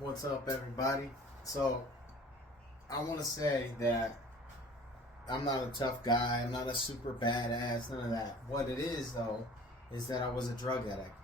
What's up, everybody? So, I want to say that I'm not a tough guy. I'm not a super badass. None of that. What it is, though, is that I was a drug addict,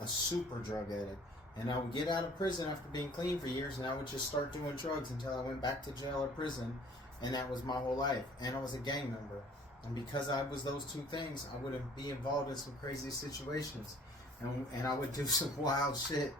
a super drug addict. And I would get out of prison after being clean for years, and I would just start doing drugs until I went back to jail or prison, and that was my whole life. And I was a gang member. And because I was those two things, I would be involved in some crazy situations. And I would do some wild shit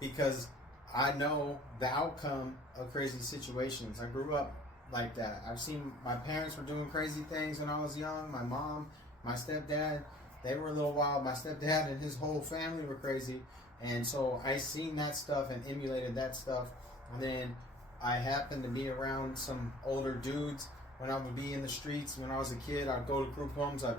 because I know the outcome of crazy situations. I grew up like that. I've seen my parents were doing crazy things when I was young. My mom, my stepdad, they were a little wild. My stepdad and his whole family were crazy. And so I seen that stuff and emulated that stuff. And then I happened to be around some older dudes when I would be in the streets. When I was a kid, I'd go to group homes. I'd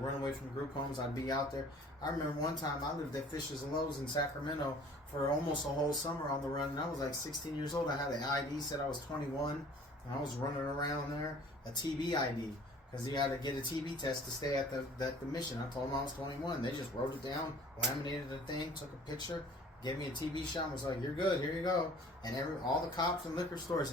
run away from group homes. I'd be out there. I remember one time I lived at Fisher's and Lowe's in Sacramento for almost a whole summer on the run. And I was like 16 years old. I had an ID, said I was 21. And I was running around there, a TB ID. Because you had to get a TB test to stay at the mission. I told them I was 21. They just wrote it down, laminated the thing, took a picture, gave me a TB shot, and was like, "You're good, here you go." And all the cops and liquor stores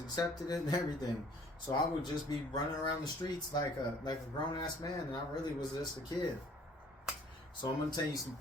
accepted it and everything. So I would just be running around the streets like a grown-ass man, and I really was just a kid. So I'm going to tell you some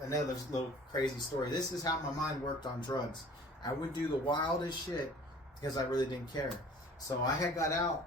another little crazy story. This is how my mind worked on drugs. I would do the wildest shit because I really didn't care. So I had got out.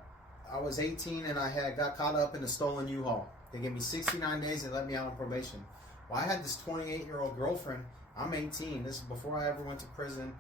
I was 18 and I had got caught up in a stolen U-Haul. They gave me 69 days and let me out on probation. Well, I had this 28-year-old girlfriend. I'm 18. This is before I ever went to prison.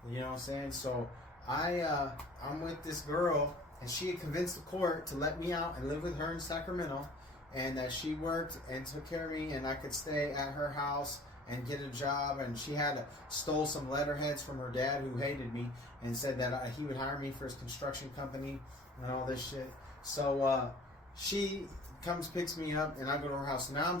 You know what I'm saying? So I'm with this girl, and she had convinced the court to let me out and live with her in Sacramento, and that she worked and took care of me, and I could stay at her house and get a job. And she had stole some letterheads from her dad, who hated me, and said that he would hire me for his construction company and all this shit. So she comes, picks me up, and I go to her house. Now I'm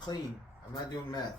clean. I'm not doing meth.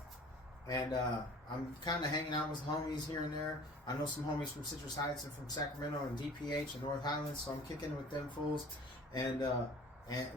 And I'm kind of hanging out with homies here and there. I know some homies from Citrus Heights and from Sacramento and DPH and North Highlands, so I'm kicking with them fools. And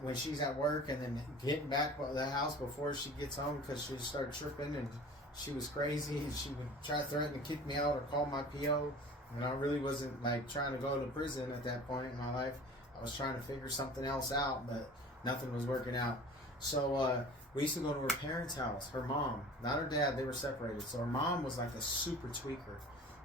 when she's at work, and then getting back to the house before she gets home, because she started tripping and she was crazy, and she would try to threaten to kick me out or call my PO. And I really wasn't like trying to go to prison at that point in my life. I was trying to figure something else out, but nothing was working out. So we used to go to her parents' house. Her mom, not her dad, they were separated. So her mom was like a super tweaker.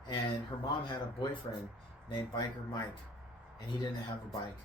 And her mom had a boyfriend named Biker Mike. And he didn't have a bike.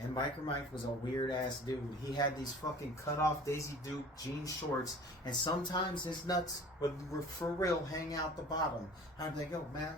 And Biker Mike was a weird ass dude. He had these fucking cut off Daisy Duke jean shorts. And sometimes his nuts would for real hang out the bottom. I'd be like, "Yo, man,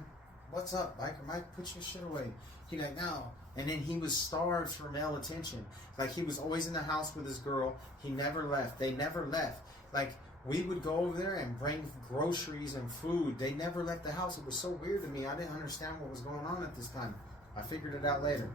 what's up, Biker Mike? Put your shit away." He'd be like, "No." And then he was starved for male attention. Like, he was always in the house with his girl. He never left. They never left. Like, we would go over there and bring groceries and food. They never left the house. It was so weird to me. I didn't understand what was going on at this time. I figured it out later.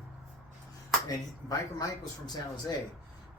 And Biker Mike was from San Jose.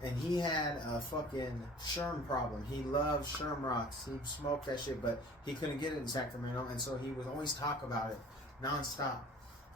And he had a fucking Sherm problem. He loved Sherm rocks. He smoked that shit, but he couldn't get it in Sacramento. And so he would always talk about it nonstop.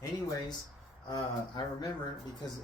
Anyways, I remember because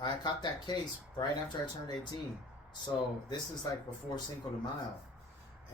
I caught that case right after I turned 18. So this is like before Cinco de Mayo.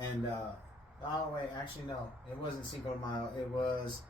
And, oh wait, actually no, it wasn't Cinco de Mayo. It was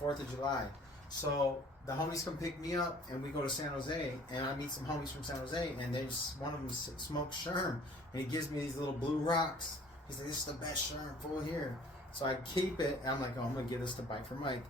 4th of July. So the homies come pick me up, and we go to San Jose, and I meet some homies from San Jose, and one of them smokes Sherm, and he gives me these little blue rocks. He's like, "This is the best Sherm, full here." So I keep it, and I'm like, "Oh, I'm gonna give this to Biker Mike."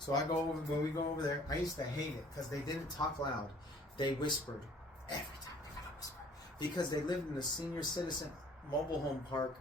So when we go over there, I used to hate it because they didn't talk loud. They whispered. Every time they gotta whisper. Because they lived in a senior citizen mobile home park,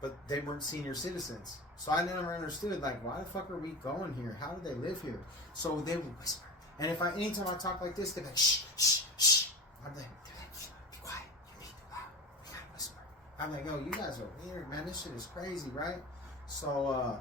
but they weren't senior citizens. So I never understood, like, why the fuck are we going here? How do they live here? So they would whisper. And anytime I talk like this, they'd be like, "Shh, shh, shh." I'm like, "Be quiet. You're being too loud. We gotta whisper." I'm like, "Oh, you guys are weird, man. This shit is crazy, right?" So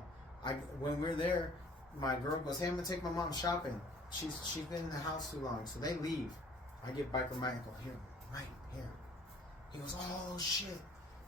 when we're there, my girl goes, "Hey, I'm gonna take my mom shopping. She's been in the house too long." So they leave. I get Biker Mike. I go, "Here, Mike, here." He goes, "Oh shit."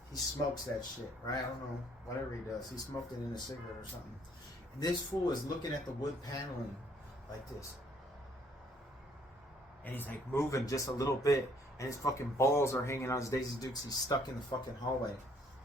He smokes that shit, right? I don't know, whatever he does. He smoked it in a cigarette or something. And this fool is looking at the wood paneling like this. And he's like moving just a little bit, and his fucking balls are hanging on his Daisy Dukes. He's stuck in the fucking hallway,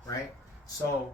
right? So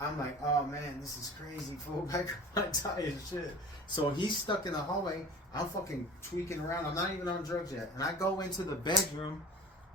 I'm like, oh man, this is crazy. Fool, back on my tie and shit. So he's stuck in the hallway. I'm fucking tweaking around. I'm not even on drugs yet. And I go into the bedroom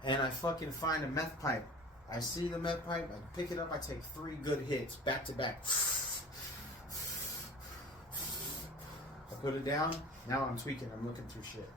and I fucking find a meth pipe. I see the meth pipe. I pick it up. I take 3 good hits back to back. I put it down. Now I'm tweaking. I'm looking through shit.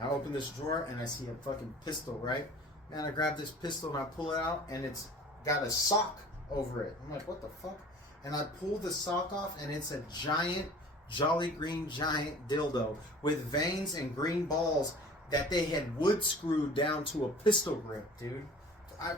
I open this drawer and I see a fucking pistol, right? And I grab this pistol and I pull it out and it's got a sock over it. I'm like, what the fuck? And I pull the sock off and it's a giant, Jolly Green giant dildo with veins and green balls that they had wood screwed down to a pistol grip, dude.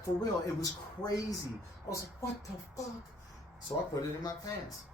For real, it was crazy. I was like, what the fuck? So I put it in my pants.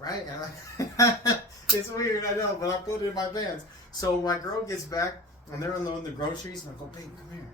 Right? And it's weird, I know, but I put it in my pants. So my girl gets back and they're unloading the groceries and I go, babe, come here.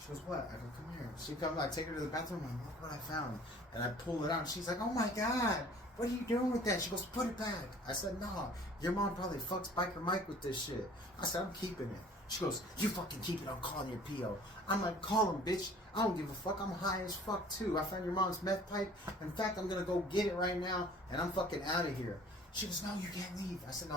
She goes, what? I go, come here. She comes, I take her to the bathroom and look what I found. And I pull it out and she's like, oh my God, what are you doing with that? She goes, put it back. I said, no, your mom probably fucks Biker Mike with this shit. I said, I'm keeping it. She goes, you fucking keep it, I'm calling your P.O. I'm like, call him, bitch. I don't give a fuck, I'm high as fuck too. I found your mom's meth pipe. In fact, I'm gonna go get it right now and I'm fucking out of here. She goes, no, you can't leave. I said, no,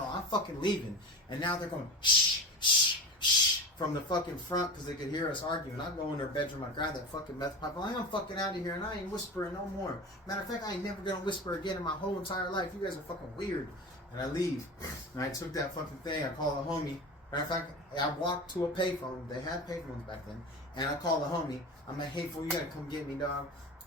I'm fucking leaving. And now they're going, shh, shh, shh, from the fucking front because they could hear us arguing. I go in their bedroom, I grab that fucking meth pipe. I'm like, I'm fucking out of here and I ain't whispering no more. Matter of fact, I ain't never gonna whisper again in my whole entire life. You guys are fucking weird. And I leave. And I took that fucking thing, I call a homie. Matter of fact, I walked to a payphone. They had payphones back then. And I called a homie. I'm like, hey, fool, you gotta come get me, dog.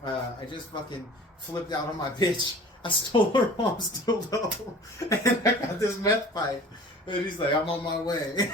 I just fucking flipped out on my bitch. I stole her mom's dildo. And I got this meth pipe. And he's like, I'm on my way.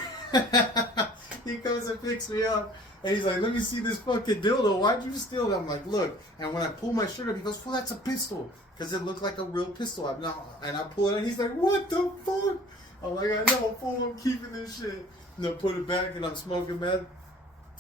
He comes and picks me up. And he's like, let me see this fucking dildo. Why'd you steal it? I'm like, look. And when I pull my shirt up, he goes, fool, that's a pistol. Because it looked like a real pistol. And I pull it out, and he's like, what the fuck? I'm like, I know, fool, I'm keeping this shit. And I put it back, and I'm smoking meth.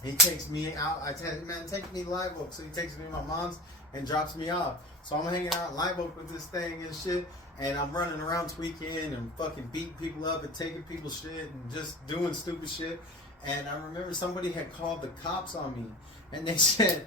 He takes me out. I tell him, man, take me to Live Oak. So he takes me to my mom's and drops me off. So I'm hanging out at Live Oak with this thing and shit. And I'm running around tweaking and fucking beating people up and taking people's shit and just doing stupid shit. And I remember somebody had called the cops on me. And they said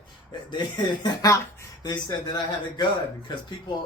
they said that I had a gun because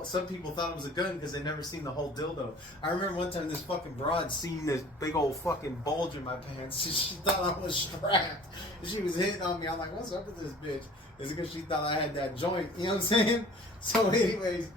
some people thought it was a gun because they never seen the whole dildo. I remember one time this fucking broad seen this big old fucking bulge in my pants. She thought I was strapped. She was hitting on me. I'm like, what's up with this bitch? Is it because she thought I had that joint? You know what I'm saying? So anyways,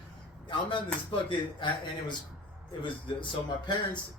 I'm at this fucking and it was so my parents,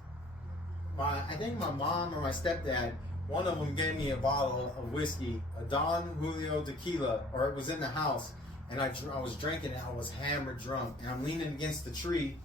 I think my mom or my stepdad. One of them gave me a bottle of whiskey, a Don Julio tequila, or it was in the house, and I was drinking it. I was hammered drunk, and I'm leaning against the tree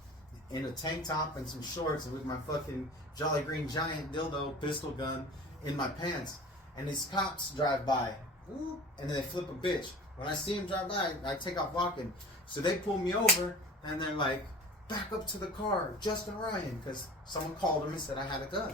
in a tank top and some shorts with my fucking Jolly Green giant dildo pistol gun in my pants. And these cops drive by, and then they flip a bitch. When I see them drive by, I take off walking. So they pull me over, and they're like, back up to the car, Justin Ryan, because someone called them and said I had a gun.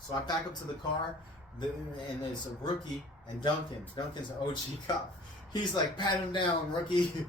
So I back up to the car. And there's a rookie and Duncan. Duncan's an OG cop. He's like, pat him down, rookie.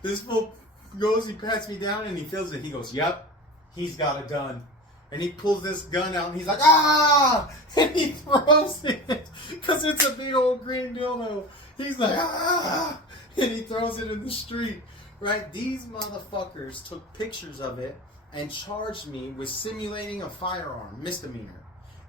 This fool goes, he pats me down and he feels it. He goes, yep, he's got a gun. And he pulls this gun out and he's like, ah! And he throws it because it's a big old green dildo. He's like, ah! And he throws it in the street. Right? These motherfuckers took pictures of it and charged me with simulating a firearm misdemeanor.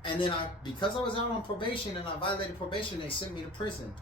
And then because I was out on probation and I violated probation, they sent me to prison.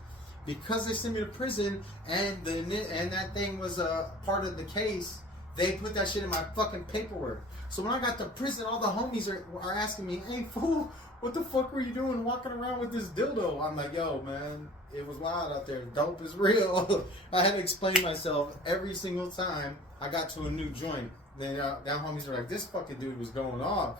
Because they sent me to prison and that thing was a part of the case, they put that shit in my fucking paperwork. So when I got to prison, all the homies are asking me, hey, fool, what the fuck were you doing walking around with this dildo? I'm like, yo, man, it was wild out there. Dope is real. I had to explain myself every single time I got to a new joint. Then down homies were like, this fucking dude was going off.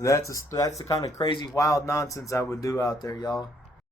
That's the kind of crazy, wild nonsense I would do out there, y'all.